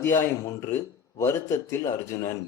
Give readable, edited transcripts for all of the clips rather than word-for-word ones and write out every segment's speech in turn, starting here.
அத்தியாயம் 1. வருத்தத்தில் அர்ஜுனன்.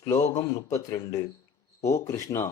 ஸ்லோகம் 32. ஓ கிருஷ்ணா,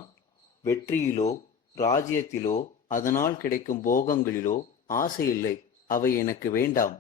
வெற்றியிலோ ராஜ்யத்திலோ அதனால் கிடைக்கும் போகங்களிலோ ஆசை இல்லை, அவை எனக்கு வேண்டாம்.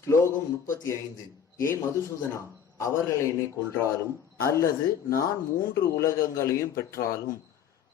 ஸ்லோகம் 35. ஏ மதுசூதனா, அவர்கள் என்னை கொன்றாலும் அல்லது நான் 3 உலகங்களையும் பெற்றாலும்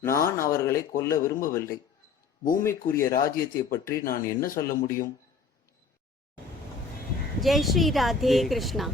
நான் அவர்களை கொல்ல விரும்பவில்லை. பூமிக்குரிய ராஜ்யத்தை பற்றி நான் என்ன சொல்ல முடியும்? ஜெய் ஸ்ரீ ராதே கிருஷ்ணா.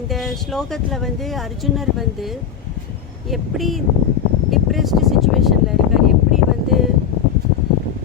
இந்த ஸ்லோகத்தில் அர்ஜுனர் எப்படி டிப்ரெஸ்டு சுச்சுவேஷனில் இருக்கார், எப்படி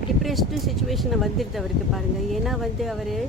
டிப்ரெஸ்டு சுச்சுவேஷனை வந்துடுது அவருக்கு பாருங்கள். ஏன்னா அவர்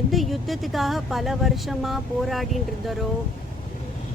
எந்த யுத்தத்துக்காக பல வருஷமாக போராடின்னு இருந்தாரோ,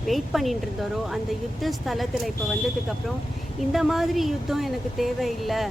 வெயிட் பண்ணிட்டு இருந்தாரோ, அந்த யுத்த ஸ்தலத்தில் இப்போ வந்ததுக்கப்புறம் இந்த மாதிரி யுத்தம் எனக்கு தேவையில்லை,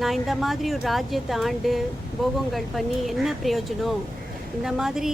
நான் இந்த மாதிரி ஒரு ராஜ்யத்தை ஆண்டு போகங்கள் பண்ணி என்ன பிரயோஜனம், இந்த மாதிரி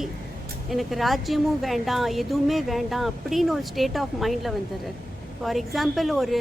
எனக்கு ராஜ்யமும் வேண்டாம் எதுவுமே வேண்டாம் அப்படின்னு ஒரு ஸ்டேட் ஆஃப் மைண்டில் வந்துடுறார். ஃபார் எக்ஸாம்பிள், ஒரு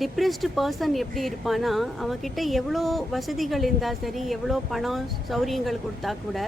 டிப்ரெஸ்டு பர்சன் எப்படி இருப்பான்னா, அவன்கிட்ட எவ்வளோ வசதிகள் இருந்தால் சரி, எவ்வளோ பணம் சௌரியங்கள் கொடுத்தா கூட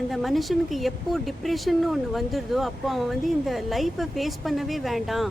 அந்த மனுஷனுக்கு எப்போ டிப்ரெஷன் ஒன்று வந்துடுதோ அப்போ அவன் இந்த லைஃப்பை ஃபேஸ் பண்ணவே வேண்டாம்,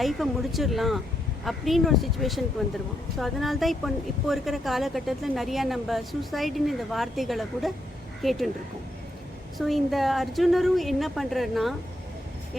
லைஃப்பை முடிச்சிடலாம் அப்படின்னு ஒரு சுச்சுவேஷனுக்கு வந்துடுவான். ஸோ அதனால தான் இப்போ இருக்கிற காலகட்டத்தில் நிறையா நம்ம சூசைடுன்னு இந்த வார்த்தைகளை கூட கேட்டுருக்கோம். ஸோ இந்த அர்ஜுனரும் என்ன பண்ணுறன்னா,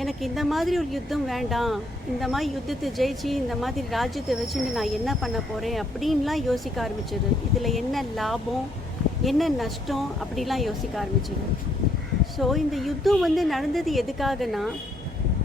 எனக்கு இந்த மாதிரி ஒரு யுத்தம் வேண்டாம், இந்த மாதிரி யுத்தத்தை ஜெயிச்சு இந்த மாதிரி ராஜ்யத்தை வச்சுட்டு நான் என்ன பண்ண போகிறேன் அப்படின்லாம் யோசிக்க ஆரம்பிச்சிடு. இதில் என்ன லாபம் என்ன நஷ்டம் அப்படிலாம் யோசிக்க ஆரம்பிச்சிடு. ஸோ இந்த யுத்தம் நடந்தது எதுக்காகனா,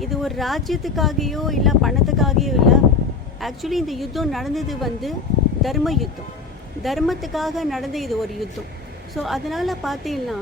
இது ஒரு ராஜ்யத்துக்காகையோ இல்லை பணத்துக்காகையோ இல்லை. ஆக்சுவலி இந்த யுத்தம் நடந்தது தர்ம யுத்தம், தர்மத்துக்காக நடந்த இது ஒரு யுத்தம். ஸோ அதனால் பார்த்தீங்கன்னா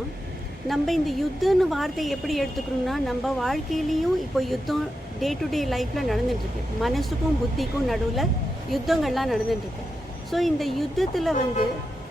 நம்ம இந்த யுத்தம்னு வார்த்தை எப்படி எடுத்துக்கணும்னா, நம்ம வாழ்க்கையிலையும் இப்போ யுத்தம் டே டு டே லைஃப்பில் நடந்துட்டுருக்கு. மனசுக்கும் புத்திக்கும் நடுவில் யுத்தங்கள்லாம் நடந்துட்டுருக்கு. ஸோ இந்த யுத்தத்தில்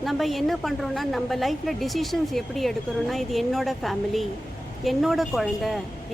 நம்ம என்ன பண்ணுறோன்னா, நம்ம லைஃப்பில் டிசிஷன்ஸ் எப்படி எடுக்கிறோன்னா, இது என்னோட ஃபேமிலி, என்னோட குழந்த,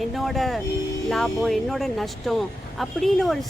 என்னோட லாபம், என்னோட நஷ்டம் அப்படின்னு ஒரு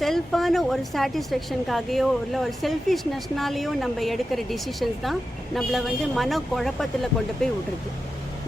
செல்ஃபான ஒரு சாட்டிஸ்ஃபேக்ஷனுக்காகையோ இல்லை ஒரு செல்ஃபிஷ்னஸ்னாலேயோ நம்ம எடுக்கிற டிசிஷன்ஸ் தான் நம்மளை மனக்குழப்பத்தில் கொண்டு போய் விடுறது.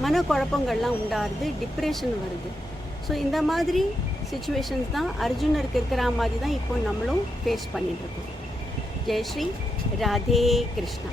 மனக்குழப்பங்கள்லாம் உண்டாருது, டிப்ரெஷன் வருது. ஸோ இந்த மாதிரி சுச்சுவேஷன்ஸ் தான் அர்ஜுனருக்கு இருக்கிற மாதிரி தான் இப்போ நம்மளும் ஃபேஸ் பண்ணிகிட்ருக்கோம். ஜெய் ஸ்ரீ ராதே கிருஷ்ணா.